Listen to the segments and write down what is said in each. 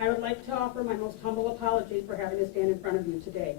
I would like to offer my most humble apology for having to stand in front of you today.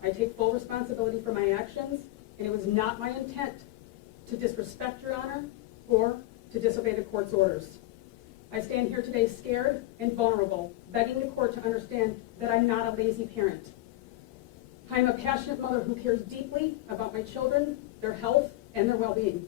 I take full responsibility for my actions, and it was not my intent to disrespect Your Honor or to disobey the court's orders. I stand here today scared and vulnerable, begging the court to understand that I'm not a lazy parent. I am a passionate mother who cares deeply about my children, their health, and their well-being.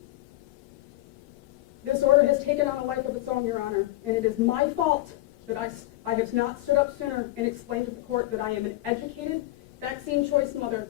This order has taken on a life of its own, Your Honor, and it is my fault that I have not stood up sooner and explained to the court that I am an educated, vaccine choice mother,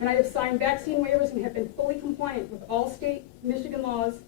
and I have signed vaccine waivers and have been fully compliant with all state Michigan laws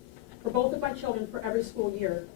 for both of my children for every school year.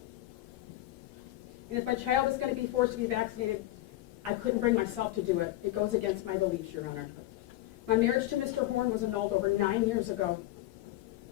And if my child is going to be forced to be vaccinated, I couldn't bring myself to do it. It goes against my beliefs, Your Honor. My marriage to Mr. Horn was annulled over 9 years ago,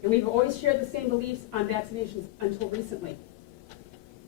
and we've always shared the same beliefs on vaccinations until recently.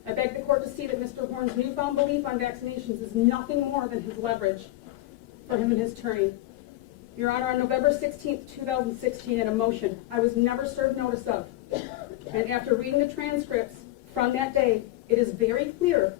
I beg the court to see that Mr. Horn's newfound belief on vaccinations is nothing more than his leverage for him and his attorney. Your Honor, on November 16th, 2016, in a motion I was never served notice of, and after reading the transcripts from that day, it is very clear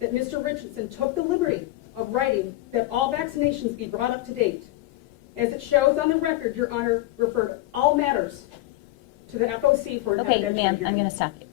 that Mr. Richardson took the liberty of writing that all vaccinations be brought up to date. As it shows on the record, Your Honor referred all matters to the FOC for an Okay, evidentiary ma'am, hearing. I'm going to stop you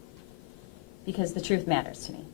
because the truth matters to me.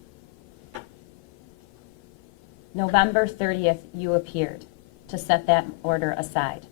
November 30th, you appeared to set that order aside.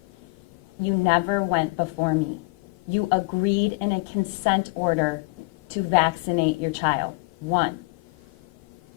You never went before me. You agreed in a consent order to vaccinate your child. 1.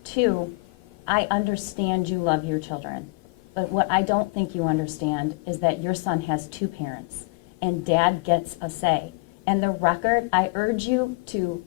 2, I understand you love your children, but what I don't think you understand is that your son has 2 parents, and dad gets a say. And the record, I urge you to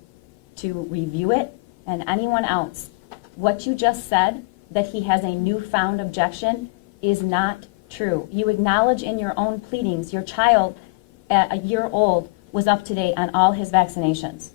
review it, and anyone else. What you just said, that he has a newfound objection, is not true. You acknowledge in your own pleadings your child at a year old was up to date on all his vaccinations.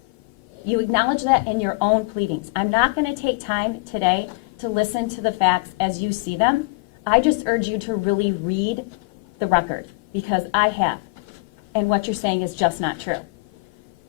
You acknowledge that in your own pleadings. I'm not going to take time today to listen to the facts as you see them. I just urge you to really read the record, because I have, and what you're saying is just not true.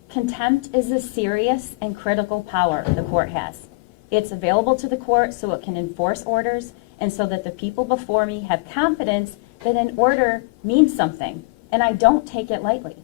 Contempt is a serious and critical power the court has. It's available to the court so it can enforce orders and so that the people before me have confidence that an order means something, and I don't take it lightly.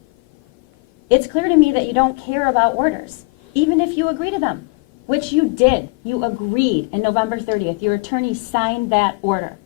It's clear to me that you don't care about orders, even if you agree to them, which you did. You agreed in November 30th. Your attorney signed that order.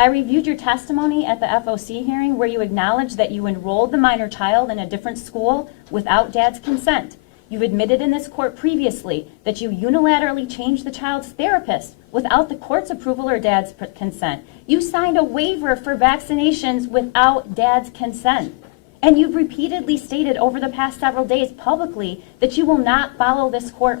I reviewed your testimony at the FOC hearing where you acknowledged that you enrolled the minor child in a different school without dad's consent. You've admitted in this court previously that you unilaterally changed the child's therapist without the court's approval or dad's consent. You signed a waiver for vaccinations without dad's consent. And you've repeatedly stated over the past several days publicly that you will not follow this court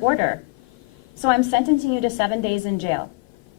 order. So I'm sentencing you to 7 days in jail.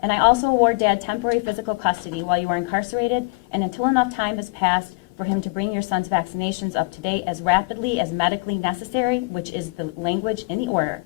And I also award Dad temporary physical custody while you are incarcerated and until enough time has passed for him to bring your son's vaccinations up to date as rapidly as medically necessary, which is the language in the order.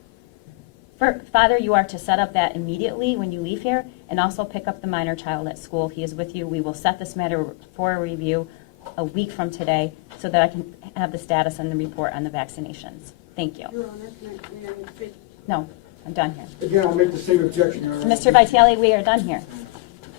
Father, you are to set up that immediately when you leave here and also pick up the minor child at school. He is with you. We will set this matter for a review a week from today so that I can have the status and the report on the vaccinations. Thank you. Your Honor, can I speak? No, I'm done here. Again, I'll make the same objection, Your Honor. Mr. Vitale, we are done here.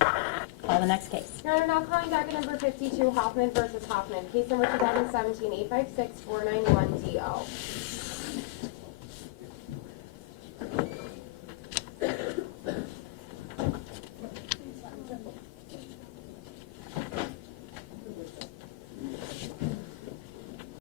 Call the next case. Your Honor, now calling docket number 52, Hoffman versus Hoffman. Case number 2017-856-491-DO.